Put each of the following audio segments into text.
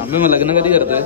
आम्ही मग लग्न कधी करतोय?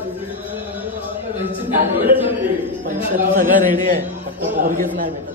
सगळं रेडी आहे, फक्त पोरगीच नाही भेटत.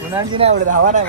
कुणाची नाही आवडत, हवा नाही.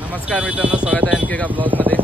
नमस्कार मित्रांनो, स्वागत आहे आणखी एका ब्लॉगमध्ये.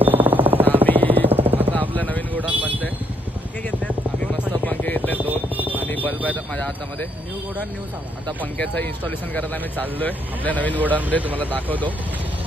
आता आपलं नवीन गोडाऊन बनतंय. पंखे घेतलेत आम्ही मस्त पंखे घेतले 2 आणि बल्ब आहेत माझ्या हातामध्ये. न्यू गोडाऊन न्यू सामान. आता पंख्याचं इन्स्टॉलेशन करायला आम्ही चाललोय आपल्या नवीन गोडाऊनमध्ये. तुम्हाला दाखवतो.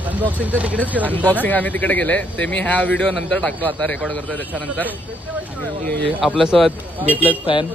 अनबॉक्सिंग तर तिकडेच केलं. अनबॉक्सिंग आम्ही तिकडे गेले, ते मी ह्या व्हिडिओ नंतर टाकतो. आता रेकॉर्ड करतोय त्याच्यानंतर. आणि आपल्यासोबत घेतलेत फॅन.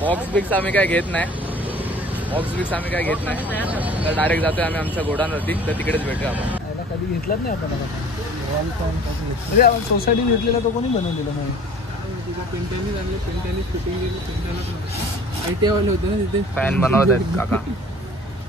बॉक्स बिक्स आम्ही काय घेत नाही. तर डायरेक्ट जातोय आम्ही आमच्या गोडाऊनवरती. तर तिकडेच भेटूया आपण. कधी घेतलाच नाही आपण. म्हणजे आपण सोसायटीत घेतलेला तो कोणी बनवलेला नाही. पेंटानीच आणले, पेंटानीच फिटिंग केली. पेंटाला ITI वाले होते ना तिथे. फॅन बनवत आहेत काका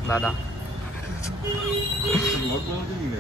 दादा.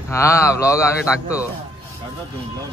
हा ब्लॉग आम्ही टाकतो.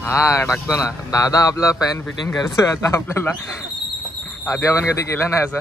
हा टाकतो ना. दादा आपला फॅन फिटिंग करतोय आता आपल्याला. आधी आपण कधी केलं नाही असं.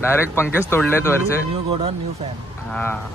डायरेक्ट पंखेच तोडलेत वरचे. New godown new fan. हा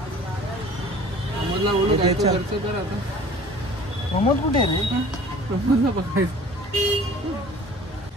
प्रमोद कुठे आहे? प्रमोदला बघायचं.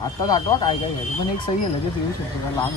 आता दाखवा काय काय घ्यायचं. पण एक सही आहे, लगेच येऊ शकतो का? लांब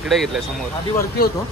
इकडे घेतलंय समोर. आधी वरती होतो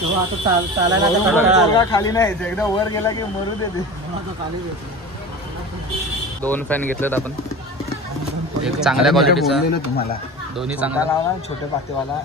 तेव्हा. आता चालायला खाली नाही, एकदा वर गेला की मरू देते. खाली देतो. 2 फॅन घेतलेत आपण. एक चांगल्या क्वालिटीचा, तुम्हाला दोन्ही चांगला. छोटे पातेवाला.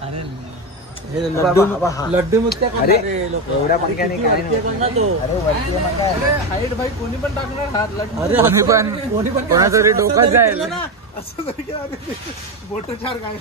लड्डू मुक्त्या. अरे एवढ्या पंख्याने काय हाईट भाई कोणी पण टाकणार हात. कोणी पण कोणाचं तरी डोकं जाईल असं. बोट 4 काय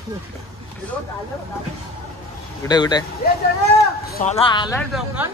कुठे कुठे आलाय डोकं.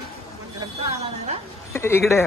इकडे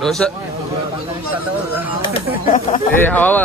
रोशन. हे हवा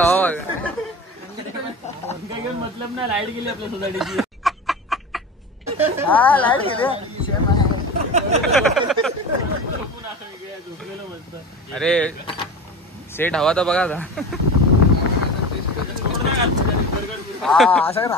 मतलब ना. लाईट गेली आपल्या सोसायटीची. हा लाईट गेली. अरे सेट हवा तर बघा आता. असं ना.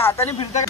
हाताने फिरता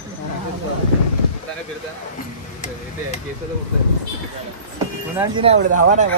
कुणाची नाही आवडत, हवा नाही.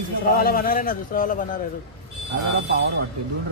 दुसरावाला बनणार आहे ना. दुसरावाला बनणार आहे. पावर वाटते. 2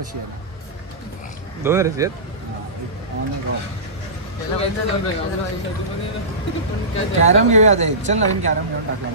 रशी आहेत. कॅरम घेऊया आता. चल नवीन कॅरम घेऊन टाकला.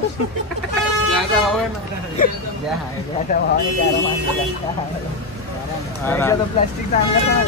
प्लास्टिक चांगला.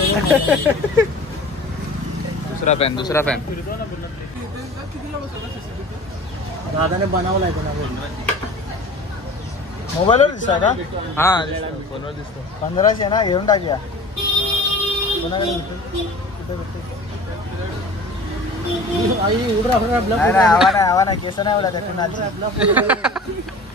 दुसरा फॅन दादाने बनवलाय. मोबाईलवर दिसता का? हा 1500 ना. घेऊन टाकूया. हवा नाही. केस नाही उडत.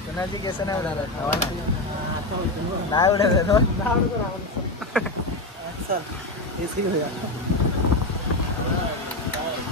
कुणाची केस नाही उडत. हवा नाही उडत.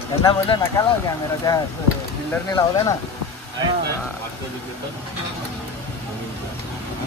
त्यांना म्हणलं नका लाव कॅमेरा. त्या बिल्डरने लावलाय ना.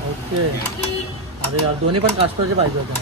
ओके. अरे दोन्ही पण कास्टरचे पाहिजे होते.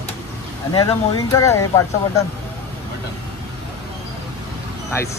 आणि याचं मुव्हिंगचं काय हे पाठचं बटन. नाईस.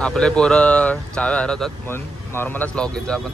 आपले पोरं चाव्या हरवतात म्हणून नॉर्मलच लॉक घेतो आपण.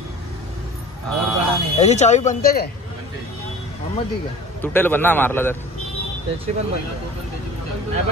याची चावी बनते काय? मग ठीक आहे. तुटेल पण ना मारला तर. त्याची पण बनते.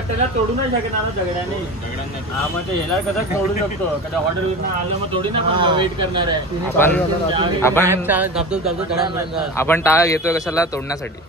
त्याला तोडू नाही शकणार दगडाने. हा मग ते ह्याला कसं तोडू शकतो. कधी हॉटेल आलं मग थोडी ना वेट करणार आहे. आपण टाळा घेतोय कशाला? तोडण्यासाठी.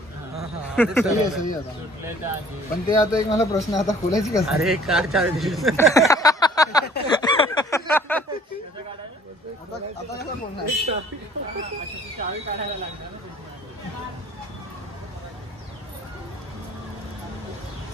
पण ते आता एक मला प्रश्न आता खोलायची कसं? अरे कार चावी.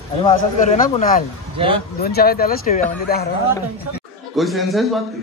अरे मग असंच करूया ना कुणाल. 2 चाव्या त्यालाच ठेवूया म्हणजे त्या हरवणार. कोई सेंस है इस बात की?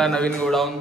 आपला नवीन गोडाऊन.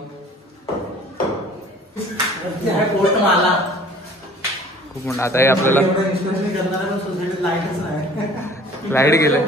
खूप मोठा. आता हे आपल्याला लाईट गेले.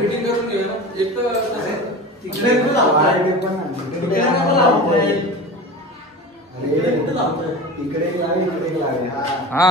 हा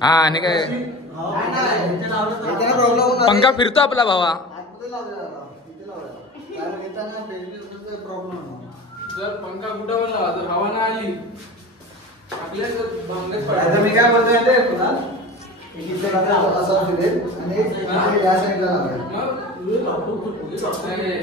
हा आणि काय पंखा फिरतो आपला भावा. जर पंखा कुठं जर हवा नाही आली आपल्या मी काय बोलतोय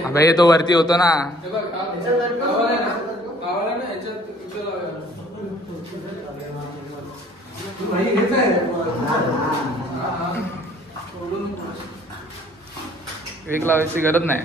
अबे तो वरती होतो ना. एक लावायची गरज नाही.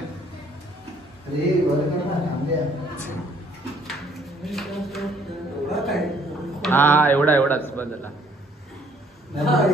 हा एवढाच बस झाला.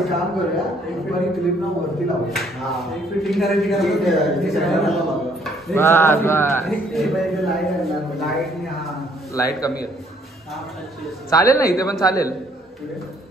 काम करूया क्लिप ना वरती लावूया. फिटिंग करायची लाईट कमी आहे. चालेल ना इथे पण चालेल.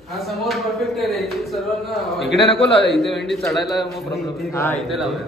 हा समोर परफेक्ट आहे रे सर्वांना. इकडे नको लावूया. इथे वेंडी चढायला मग प्रॉब्लेम. हा इथे लावूया.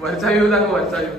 वरचा व्ह्यू दाखव. वरचा व्ह्यू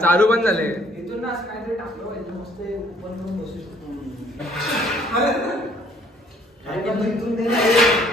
चालू पण झाले.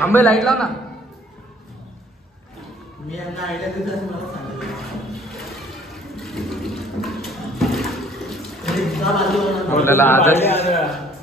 आंबे लाईट लाव ना. मी यांना आयडिया देत मला सांगितलं.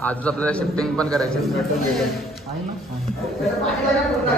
आजच आपल्याला शिफ्टिंग पण करायची.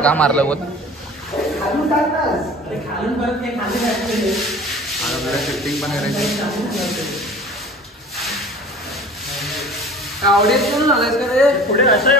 का मारलं होत आपल्याला शिफ्टिंग पण करायची. ऑडियन्स म्हणून आलायस का रे? पुढे असं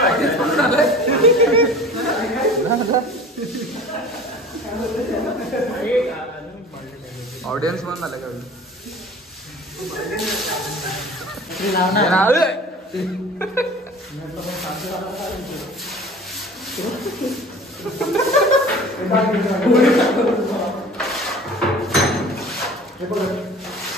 ऑडियन्स म्हणून आलं का?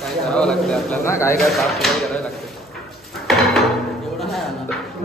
काय करावं लागतं आपल्याला. काय साफसफाई करावी लागते.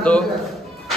तो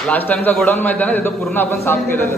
लास्ट टाइमचा गोडाऊन माहिती आहे ना. तिथं पूर्ण आपण साफ केलेलं.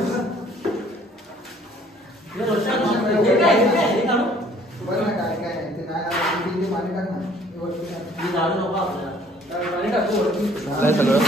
सगळं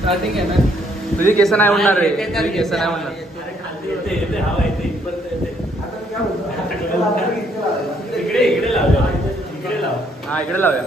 स्टार्टिंग आहे ना. तुझी केस नाही उडणार रे. तुझी केस नाही उडणार. हा इकडे लावूया.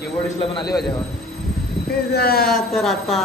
कीबोर्डिस्टला पण आली पाहिजे हवा. तर आता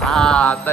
हा आता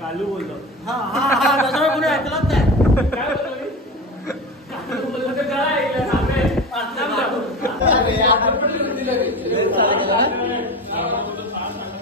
कालू बोलतो.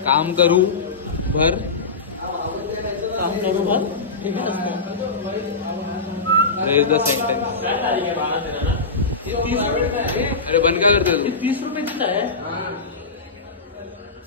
काम करू भर. अरे बंद क्या करते हो? 30 रुपए की है.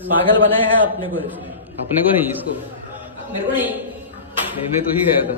पागल बनाया है अपने को. अपने को नहीं, इसको. मेरे को नहीं. लेने तो ही गया था.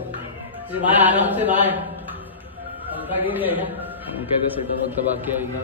भाई आराम से भाई. पंखा घेऊन घ्यायचा. क्या सेटअप फक्त बाकी आहे ना.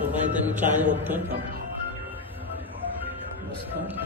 तो भाई ते मी चाय बघतोय.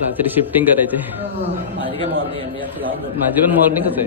रात्री शिफ्टिंग करायचे. माझी काय मॉर्निंग आहे, मी आता जाऊन माझी पण मॉर्निंगच आहे.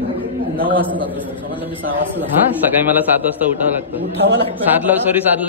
9 वाजता जातो. समजलं मी 6 वाजता जातो. हा सकाळी मला 7 वाजता उठावं लागतं. उठावं लागतं. 7ला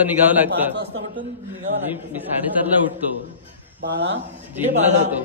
निघावं 5 लागतं. वाजता उठून निघावं लागतं. मी 7:30ला उठतो. बाळा जिमला जातो.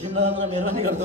जिमला जातो, मेहरबानी करतो.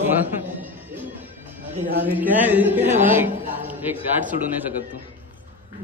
एक गाठ सोडू नाही शकत तू.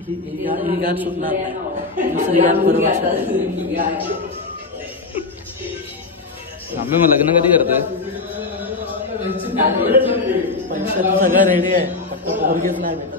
ही गाठ सुटणार नाही. दुसरी गाठ बरोबर. आम्ही मग लग्न कधी करतोय? पैशाचं सगळं रेडी आहे, फक्त पोरगीच नाही भेटत.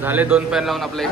झाले 2 पॅन लावून आपला एक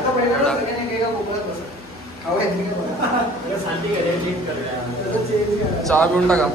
चहा पिऊन टाका.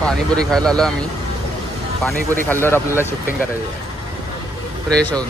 पाणीपुरी खायला आलो आम्ही. पाणीपुरी खाल्ल्यावर आपल्याला शिफ्टिंग करायची फ्रेश होऊन.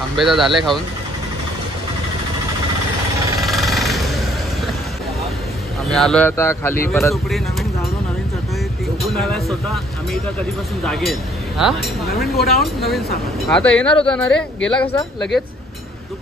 आंबेचा झाले खाऊन. आम्ही आलोय आता खाली परत. नवीन झाडू, नवीन चटई स्वतः. आम्ही इथं कधीपासून जागेत. हा नवीन गोडाऊन, नवीन सामान. आता येणार होता ना रे, गेला कसा लगेच?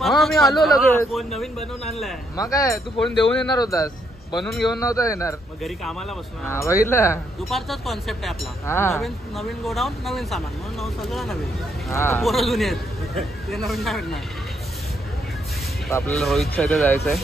हा मी आलो लगेच. फोन नवीन बनवून आणलाय. मग काय तू फोन देऊन येणार होतास, बनवून घेऊन नव्हता येणार. मग घरी कामाला बसलो. हा बघितलं. दुपारचाच कॉन्सेप्ट आहे आपला. हा. नवीन गोडाऊन, नवीन सामान, म्हणून सगळं नवीन. हा पोरं जुने आहेत, ते नवीन नाही भेटणार. आपल्याला रोहित इथे जायचंय.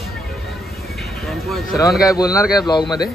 श्रवण काय बोलणार काय ब्लॉग मध्ये?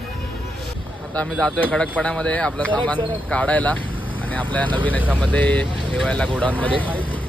आता आम्ही जातोय खडकपाड्यामध्ये आपलं सामान काढायला आणि आपल्या नवीन याच्यामध्ये ठेवायला गोडाऊन मध्ये.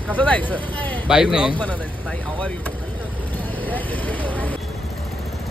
कसं जायचं? बाईक नाही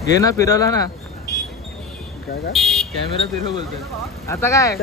घे ना, फिरवला ना. कॅमेरा फिरव बोलतोय. आता काय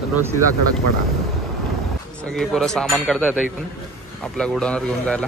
सर्व सीधा खडकपाडा. सगळी पोरं सामान काढता येतं इथून आपल्या गोडाऊनवर घेऊन जायला.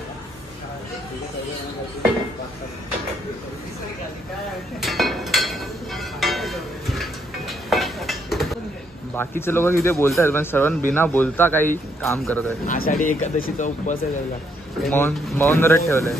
बाकीचे लोक इथे बोलतात पण श्रवण बिना बोलता काही काम करत आहे. आषाढी एकादशीचा उपवास आहे त्याला. मौन व्रत ठेवलंय.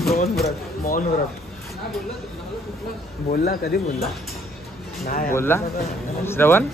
मौन व्रत बोलला, कधी बोलला? नाही बोलला श्रवण.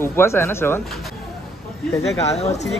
उपवास आहे ना श्रवण? त्याच्या गाळावरची जी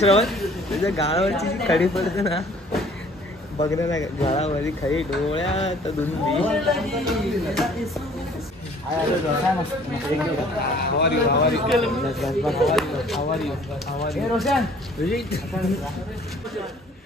श्रवण त्याच्या गाळावरची जी खडी पडते ना, बघण्याला गाळावरची खडी डोळ्यात धुंदी.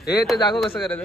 हे ते दाखव कसं करायचं.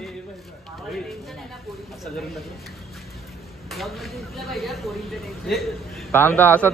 थांब असं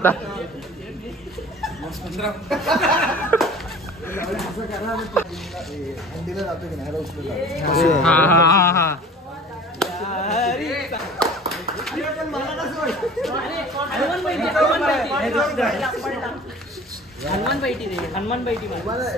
हनुमान बैठी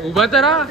उभा तर राहा.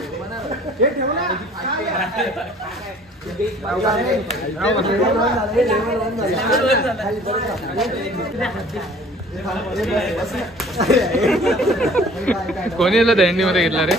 कोणी याला दहंडीमध्ये घेतला रे?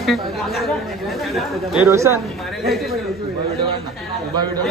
हे रोशन उभा व्हिडिओ.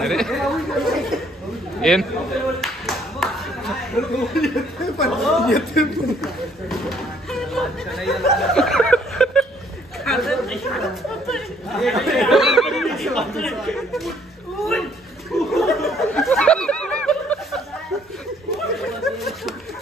अरे येन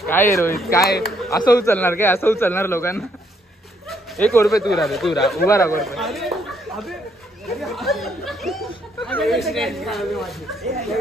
काय रोहित काय असं उचलणार काय? असं उचलणार लोकांना? 1 रुपये तू राहा उभा राहा.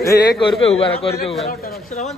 1 रुपये 1 रुपये उभा राहा. 1 रुपये उभा राहा. श्रवण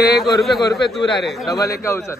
1 रुपये तू राहा रे. डबल 1 का उचल.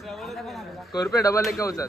1 रुपये डबल 1 का उचल.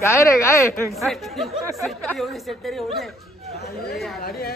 काय रे काय?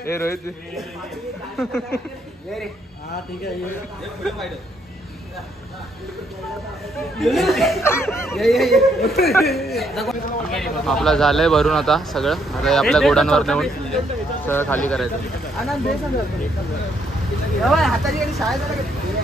हे रोहित आपला झालंय भरून आता सगळं. आता आपल्या गोडांवर नेऊन सगळं खाली करायचं.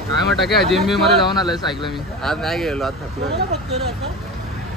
काय म्हणता काय जिम मध्ये जाऊन आलंय ऐकलं मी. आज नाही गेलो, आज थकलो.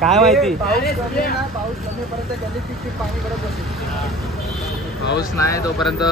काय माहिती पाऊस नाही तोपर्यंत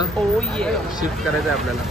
शिफ्ट करायचं आहे आपल्याला.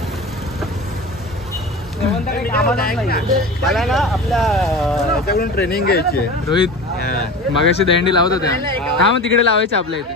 मला ना आपल्या याच्याकडून ट्रेनिंग घ्यायची आहे. रोहित मगाशी दंडी लावत होत्या. काय मग तिकडे लावायचं आपल्या इथे.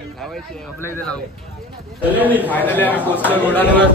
आपल्या इथे लावू. फायनली आम्ही पोहोचलो गोडांवर.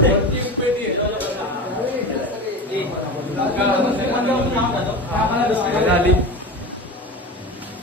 मजा आली.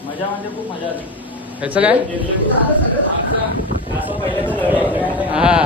मजा म्हणजे खूप मजा आली. ह्याचं काय हा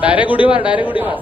डायरेक्ट उडी मार, डायरेक्ट उडी मार.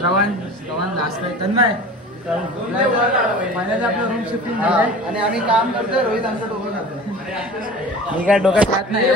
श्रवण लास्ट आहे. तन्मय फायनली आपलं रूम शिफ्टिंग झालंय आणि आम्ही काम करतोय. रोहित आमचं डोकं खातोय. मी काय डोक्यात जात नाही,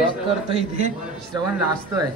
वॉक करतो इथे. श्रवण लाजतोय.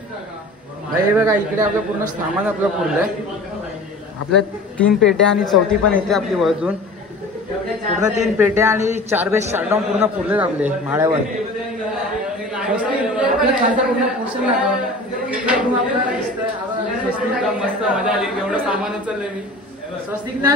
हे बघा इकडे आपलं पूर्ण सामान आपलं पुरलंय. आपल्या 3 पेट्या आणि चौथी पण येते आपली वजून. पूर्ण 3 पेट्या आणि 4 बेस शाटडाऊन पूर्ण पुरलेत आपले माळ्यावर. मस्त मजा आली. एवढं सामान उचललंय मी. स्वस्तिकला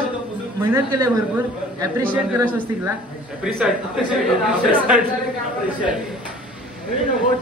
मेहनत केली भरपूर. ऍप्रिशिएट करा स्वस्तिकला.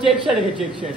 चेक शर्ट घे, चेक शर्ट.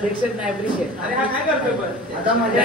शिक्षक नाही ऍप्रिशिएट. आता मजा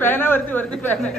फॅन आहे वरती, वरती फॅन आहे.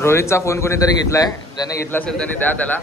रोहितचा फोन कोणीतरी घेतलाय. ज्याने घेतला असेल त्याने द्या त्याला.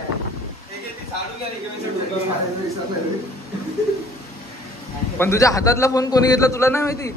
पण तुझ्या हातातला फोन कोणी घेतला तुला नाही माहिती.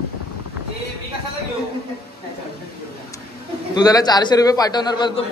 तू त्याला 400 रुपये पाठवणार पण तू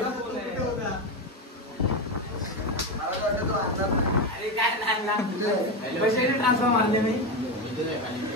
ट्रान्सफर मारले मी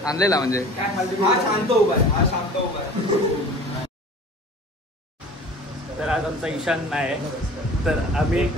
आणलेला म्हणजे. तर आज आमचा ईशान नाही, तर आम्ही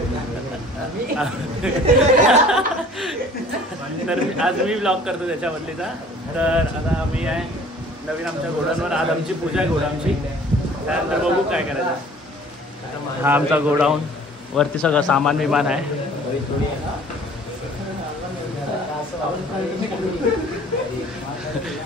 तर आज मी ब्लॉग करतो त्याच्यामधलीचा. तर आता आम्ही आहे नवीन आमच्या गोडाऊनवर. आज आमची पूजा आहे गोडाऊनची. त्यानंतर बघू काय करायचं. हा आमचा गोडाऊन. वरती सगळं सामान विमान आहे.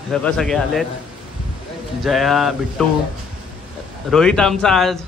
सगळं सगळे आलेत. जया, बिट्टू, रोहित आमचा आज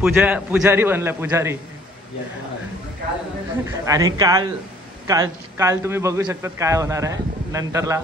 पुजारी बनलाय, पुजारी. आणि काल तुम्ही बघू शकतात काय होणार आहे नंतरला.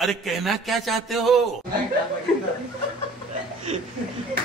अरे कहना क्या चाहते हो.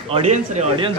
ऑडियन्स रे, ऑडियन्स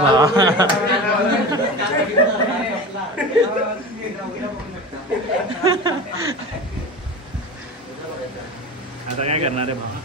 आता काय करणार आहे भावा.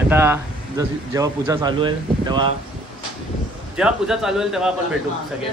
आता जेव्हा पूजा चालू आहे तेव्हा आपण भेटू सगळे.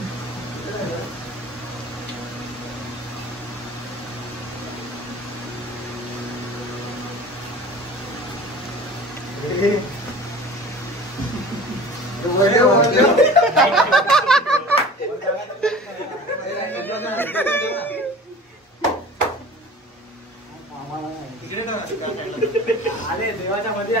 अरे देवाच्या मध्ये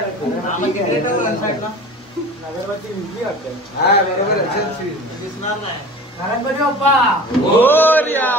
नगरवरती विजली वाटतं. हा बरोबर दिसणार नाही. गणपती बाप्पा मोरया.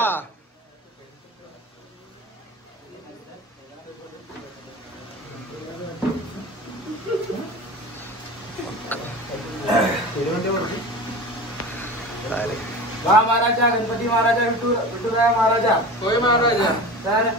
वा महाराजा गणपती महाराजा विठुराया महाराजा होय महाराजा. तर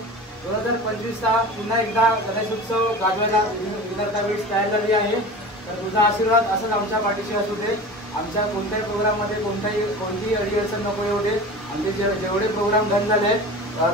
2025 चा पुन्हा एकदा गणेश उत्सव गाजवायला विदर्था बीट्स तयार झाली आहे. तर तुझा आशीर्वाद असंच आमच्या पाठीशी असू दे. आमच्या कोणत्याही प्रोग्राम मध्ये कोणतीही अडीअडचण नको येऊ दे. आमचे जेवढे प्रोग्राम डन झाले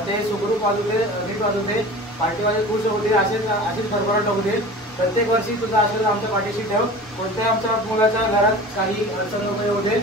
ते सुखरूप वाजू दे, नीट वाजू दे, पार्टीवाले खुश होऊ दे, असेच भरभराट होऊ दे. प्रत्येक वर्षी तुझा आशीर्वाद आमच्या पाठीशी ठेव. कोणत्याही आमच्या मुलाच्या घरात काही अडचण नको येऊ दे.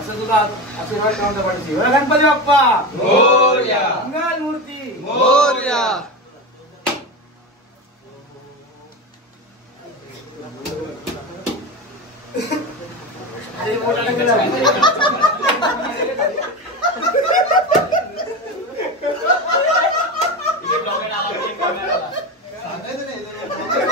असं तुझा आशीर्वाद ठेव आमच्या पाठीशी. गणपती बाप्पा मोरया. मंगल मूर्ती मोरया. अरे मोठा टाकला.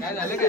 काय झालं काय?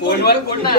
फोनवर कोण नाही.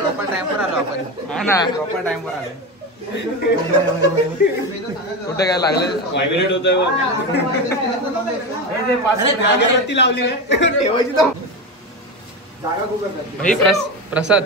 प्रॉपर टाइमवर आलो आपण. हा ना, प्रॉपर टाइमवर आलो. कुठे काय लागलं? व्हायब्रेट होतोय. लावली जागा खूप भाई प्रसाद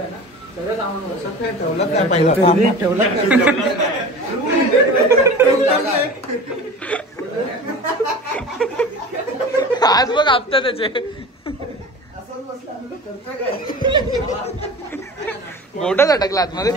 ठेवलं काय पहिलं ठेवलं आज बघ आपता त्याचे मोठा झटकला आतमध्ये.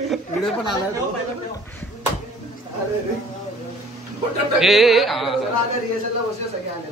व्हिडिओ पण आलाय. रिहर्सलला बसले सगळे आले.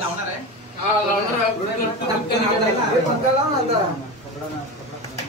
लावणार आहे.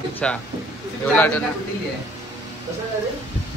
अच्छा एवढा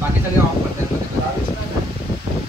बाकी सगळे ऑफ करतात.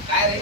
काय रे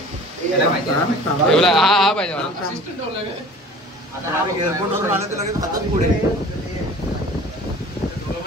एवढा हा पाहिजे मला. आता एअरपोर्ट वरून आलं तर लगेच हातात पुढे.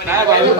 काय पाहिजे?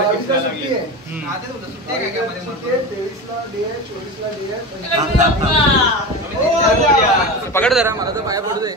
पकड जरा मला तर पाया पडू दे.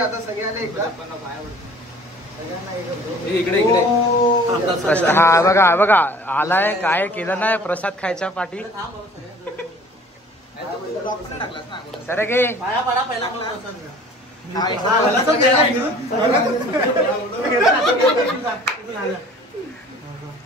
आता सगळ्यांना एकदा इकडे इकडे. हा बघा बघा आलाय. काय केलं नाही प्रसाद खायच्या पाठी. सर गे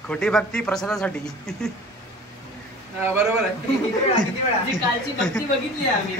खोटी भक्ती प्रसादासाठी. बरोबर आहे. कालची भक्ती बघितली आम्ही.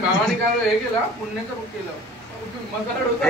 भावाने काय हे केलं पुण्याचं बुक केलं. मसाला डोसा.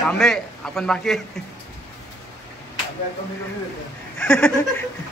थांबे आपण बाकी.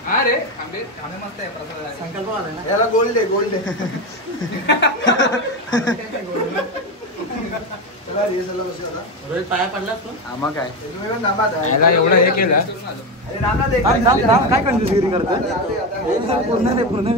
हा रे आंबे मस्त आहे प्रसाद. संकल्प आला ना याला. गोल्ड दे गोल्ड दे. रोहित पाया पडलास तू. मग काय याला एवढं हे केलं. काय कंजूसगिरी करतो. पूर्ण दे पूर्ण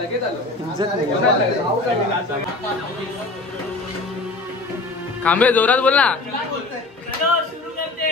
लगेच आलो. खांबे जोरात बोल ना. सुरू करते.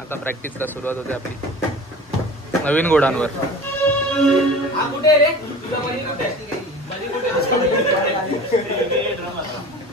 आता प्रॅक्टिसला सुरुवात होते आपली नवीन घोडांवर.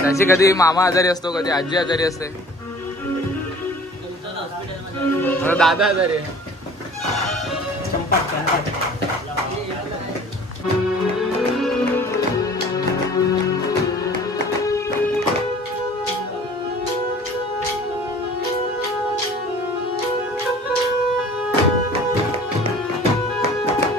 त्याची कधी मामा आजारी असतो, कधी आजी आजारी असते, दादा आजारी आहे.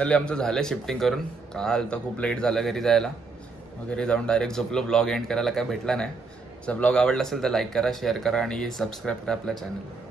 फायनली आमचं झालं शिफ्टिंग करून. काल तर खूप लेट झालं घरी जायला. मग घरी जाऊन डायरेक्ट झोपलो. ब्लॉग एंड करायला काय भेटला नाही. जर ब्लॉग आवडला असेल तर लाईक करा, शेअर करा आणि सबस्क्राईब करा आपल्या चॅनलला.